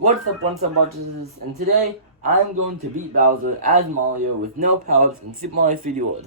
What's up, Bunches, and today I'm going to beat Bowser as Mario with no power-ups in Super Mario 3D World.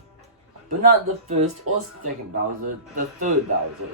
But not the first or second Bowser, the third Bowser.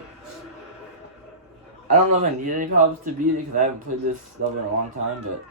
I don't know if I need any power-ups to beat it because I haven't played this level in a long time, but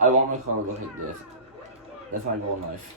I want my car to look like this. That's my goal in life.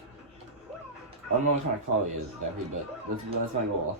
I don't know what kind of car he is exactly, but that's my goal.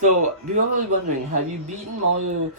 So, people are probably wondering, have you beaten Mario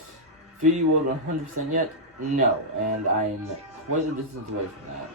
3D World 100% yet? No, and I'm quite a distance away from that.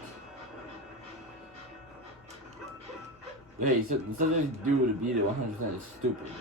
Hey, so instead of do to beat it 100% is stupid.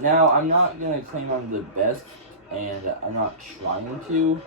Now, I'm not gonna claim I'm the best, and I'm not trying to,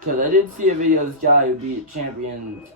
because I did see a video of this guy who beat Champions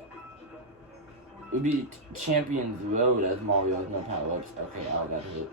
Road as Mario has no power-ups. Okay, I got hit.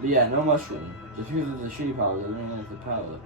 But yeah, no mushroom. Just because it's a shitty power doesn't mean it's a power.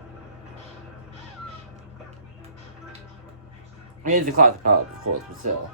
I mean, it's a classic power, of course, but still.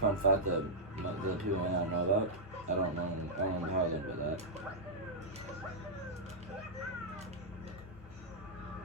Fun fact that the people may not know about. I don't know how to about that.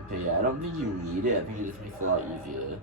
Okay, yeah, I don't think you need it. I think it just makes it a lot easier.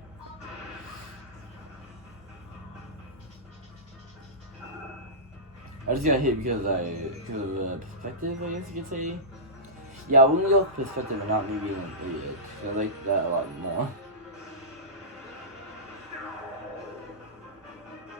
I just got hit because of perspective, I guess you could say. Yeah, I wouldn't go with perspective and not me being an idiot. I like that a lot more.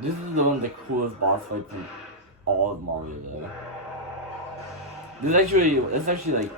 This is the one of the coolest boss fights in all of Mario, though. It's actually like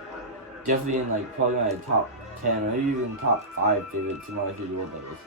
definitely in like probably my top 10 or maybe even top 5 favorite Super Mario 3D World levels.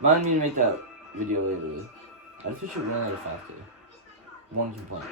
Remind me to make that video later. I just wish it ran a little faster. One complaint.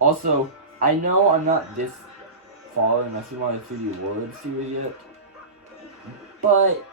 Also, I know I'm not this far in my Super Mario 3D World series yet, but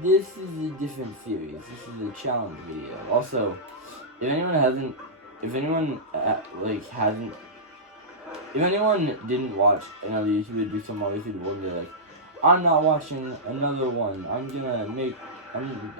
this is a different series. This is a challenge video. Also, if anyone didn't watch another YouTuber do some Mario 3D World, they're like, I'm not watching another one. I'm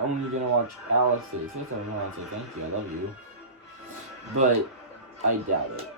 only gonna watch Alex's. First, I want to say thank you. I love you, but I doubt it.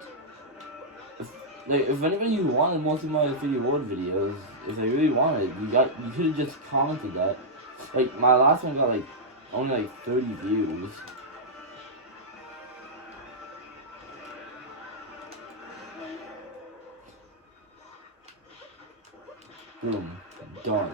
If anybody who wanted more Super Mario 3D World videos, if they really wanted, you could have just commented that. Like, my last one got like only like 30 views. Boom. Done.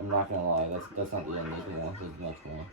I'm not gonna lie, that's not the end. There's much more.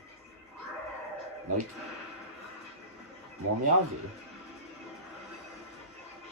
Like, more Miyagi.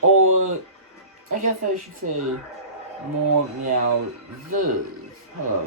Or, I guess I should say, more Meowzers. Hello.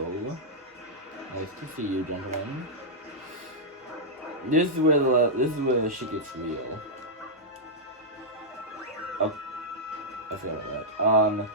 Nice to see you, gentlemen. This is where the shit gets real. Oh, I forgot about that.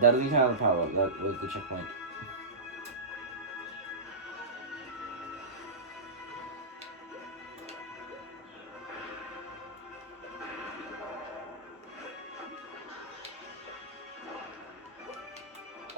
That doesn't count the power up. That was the checkpoint.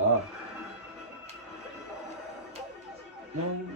Oh. No.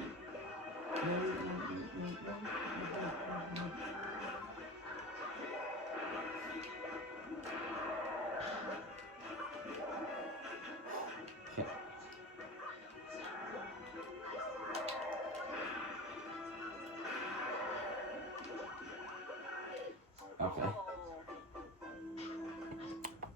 Okay.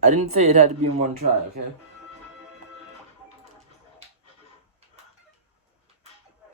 I didn't say it had to be in one try, okay?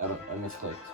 Oh, I misclicked.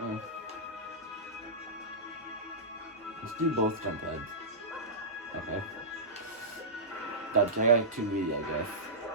Okay. Let's do both jump heads. Okay. Gotta check out 2 I guess.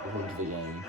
According to the game.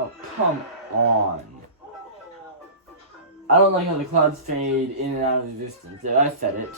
Oh, come on. I don't like how the clouds fade in and out of existence. There, I said it.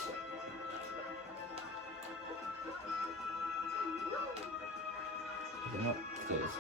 Okay, no, stairs.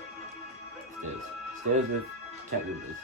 Stairs. Stairs with cat windows.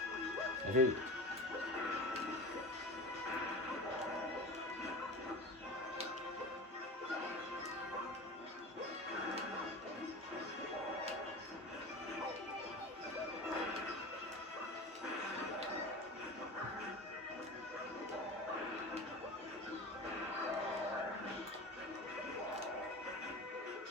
Okay.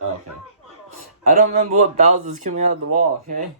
Okay. I don't remember what Bowser's coming out of the wall, okay?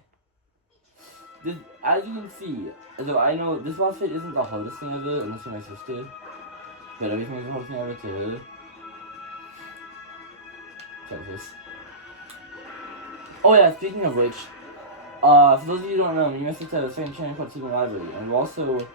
This, as you can see, so I know this boss fight isn't the hardest thing ever, unless you're my sister. But everything is the hardest thing ever to her. Texas. Oh yeah, speaking of which, for those of you who don't know, me and my sister have a second channel called Super Library, and we're also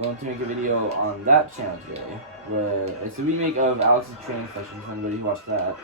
going to make a video on that channel today, where it's a remake of Alex's training session, for anybody who watched that.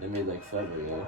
They made like forever ago.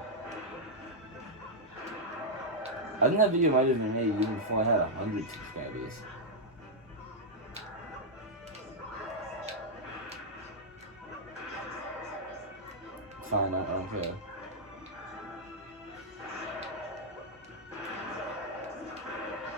I think that video might have been made even before I had 100 subscribers. Fine, I don't care.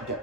Okay.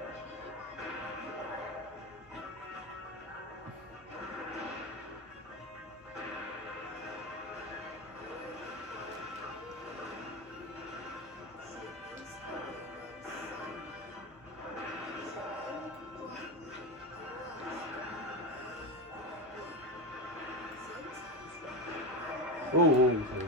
Oh, okay.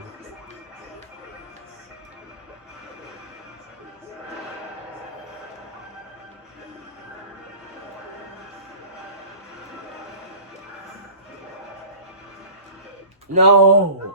No!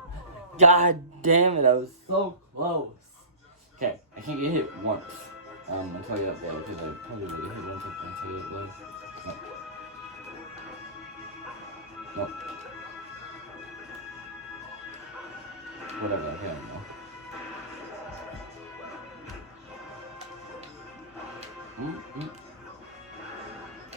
God damn it, I was so close. Okay, I can't get hit once. Until I get up there, because I probably would get hit once until I get up there. No. No. Whatever, okay, I don't know.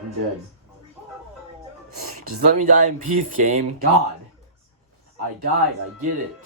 I'm dead. Just let me die in peace, game. God. I died, I get it.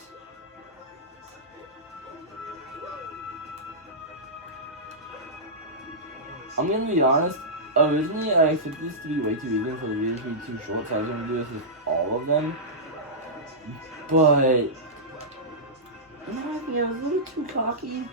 I'm gonna be honest, originally I expected this to be way too easy for the video to be too short, so I was gonna do this with all of them. But you know, I think I was a little too cocky.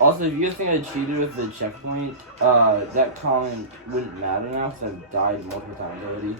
Also, if you guys think I cheated with the checkpoint, that comment wouldn't matter now because I've died multiple times already.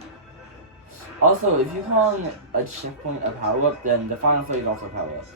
Also, if you call a checkpoint a power-up, then the final fight is also a power-up.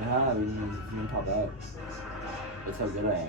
Yeah, I mean, pop out. That's how good I am.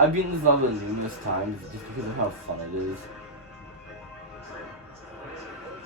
I've beaten this level numerous times just because of how fun it is.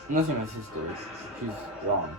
Unless you're my sister. She's wrong.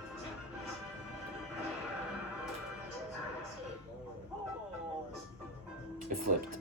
It flipped.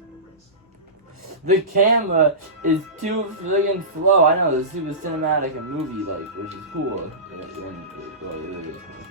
The camera is too friggin' slow. I know, it's super cinematic and movie-like, which is cool. It really is cool.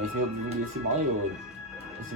Makes me hope there's gonna be a Super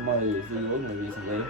Mario 3D World movie someday.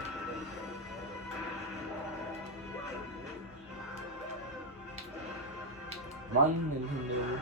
Come on, Nintendo.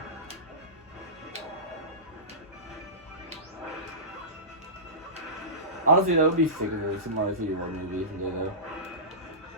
Honestly, that would be sick if there was Super Mario 3D World movie someday, though.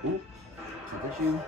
Ooh, can't touch you.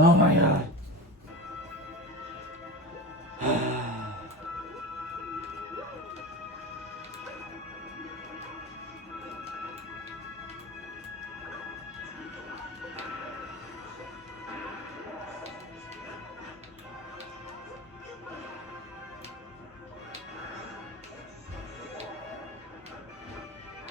Oh my god.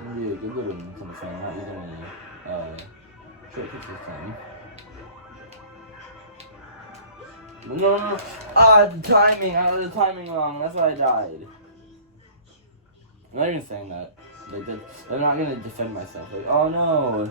Really a good little something, not using any shortcut system. No. The timing. I got the timing wrong. That's why I died. I'm not even saying that. Like, I'm not gonna defend myself. Like, oh no,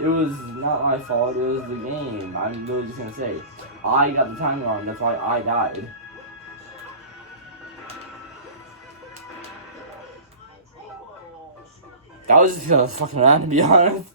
it was not my fault. It was the game. I'm literally just gonna say, I got the timing wrong. That's why I died. That was just fucking around, to be honest.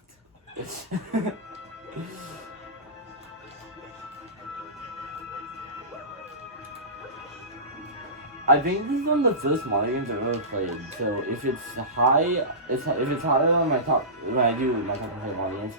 I think this is one of the first Mario games I've ever played. So if it's high, if it's higher on my top when I do my top 10 Mario games,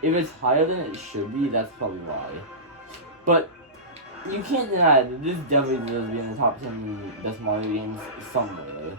if it's higher than it should be, that's probably why. But you can't deny that this definitely deserves to be in the top 10 best Mario games somewhere.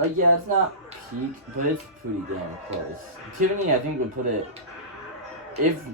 Like, yeah, it's not peak, but it's pretty damn close. Tiffany, I think, would put it, if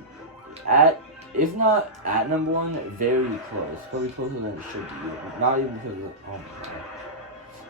not at number one, very close. Probably closer than it should be. Not even because of, oh my god.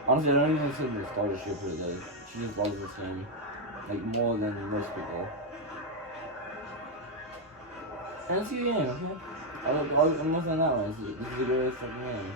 Honestly, I don't even think the starter should put it there. She just loves this game, like, more than most people. And it's a good game, okay? I'm more than that one. This is a great fucking game.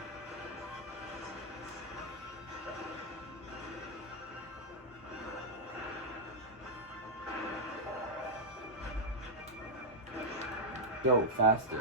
Go faster.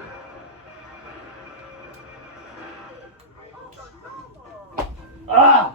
Ah!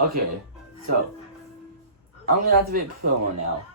Okay, so I'm gonna activate promo now.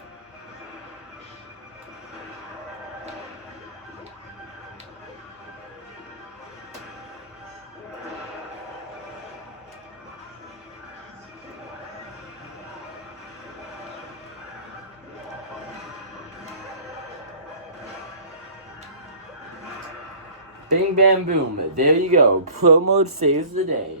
Bing, bam, boom. There you go. Pro mode saves the day.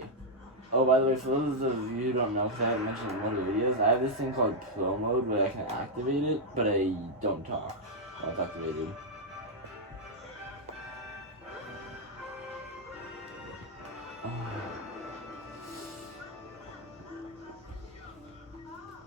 Oh, by the way, for those of you who don't know, because I haven't mentioned in one of the videos, I have this thing called Pro Mode where I can activate it, but I don't talk while it's activated.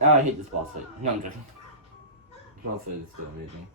Oh, I hate this boss fight. No, I'm joking. Boss fight is still amazing.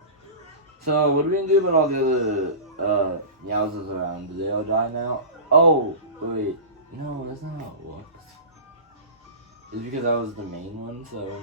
So, what are we gonna do about all the other Meowsers around? Do they all die now? Oh, wait. No, that's not how it works. It's because I was the main one, so...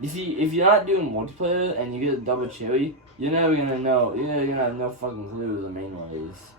You see, if you're not doing multiplayer and you get a double cherry, you're never gonna know. You're never gonna have no fucking clue who the main one is.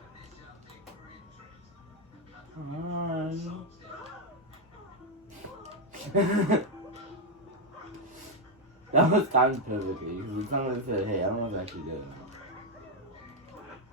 That was timed perfectly, because someone said, hey, I don't know if I actually did it.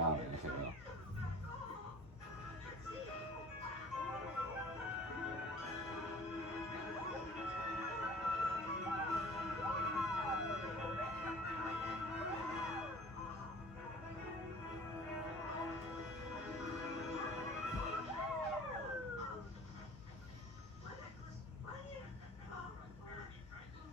Oh, I should know.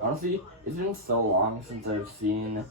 Honestly, it's been so long since I've seen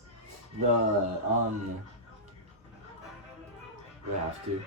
the, we have to.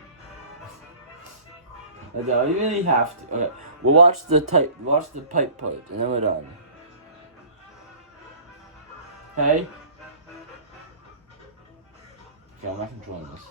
I really have to. Okay, we'll watch the pipe part, and then we're done. Okay? Okay, I'm not controlling this.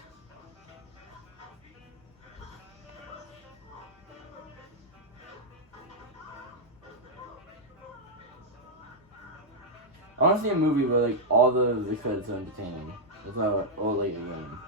I want to see a movie where like all the credits are entertaining. That's why all like a game.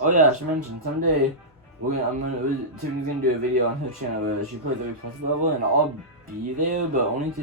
Oh yeah, I should mention someday Tiffany's gonna do a video on her channel where she plays every plus level, and I'll be there, but only to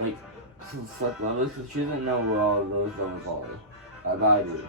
like select levels because she doesn't know where all those levels are. But I do.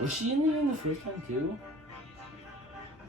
Was she in the first time too?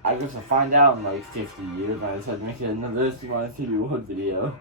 I guess I'll find out in like 50 years when I decide to make another Super City World video.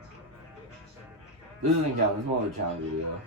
This doesn't count, it's more of a challenge video.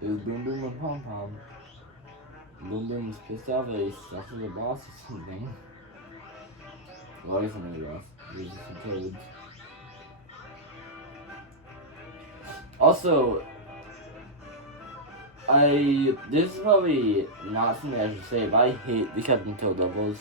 There's Boom Boom and Pom Pom. Boom Boom was pissed off that he stuck with the boss or something. Well, I guess I'm the boss. He was just some toads. Also, this is probably not something I should say, but I hate the Captain Toad levels.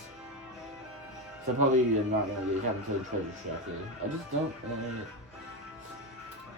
So probably I'm not gonna get Captain Toad Treasure Tracker. I just don't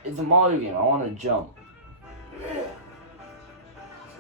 it's a Mario game, I wanna jump.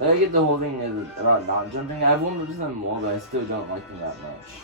I get the whole thing is about not jumping. I've wanted to do them more, but I still don't like them that much.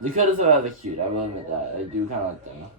The cutters are rather cute, I will admit that. I do kind of like them.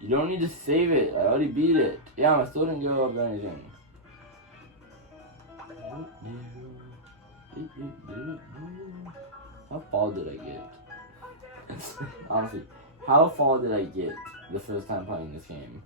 You don't need to save it, I already beat it. Yeah, I still didn't go up anything. How far did I get? Honestly, how far did I get the first time playing this game?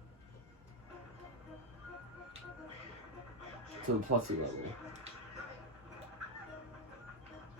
To the plus level.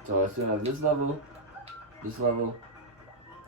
So I still have this level,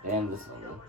and this level.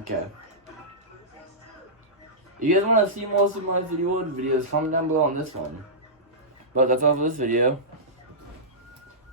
Okay. If you guys want to see more Super Mario 3D World videos, comment down below on this one. But that's all for this video.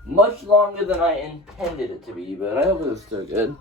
Much longer than I intended it to be, but I hope it was still good.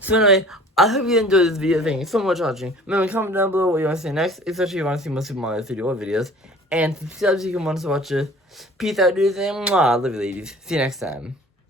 So anyway, I hope you enjoyed this video. Thank you so much for watching. Remember, comment down below what you want to see next, especially if you want to see more Super Mario 3D World videos. And subscribe so you can want to watch it. Peace out, dudes, and mwah, love you ladies. See you next time.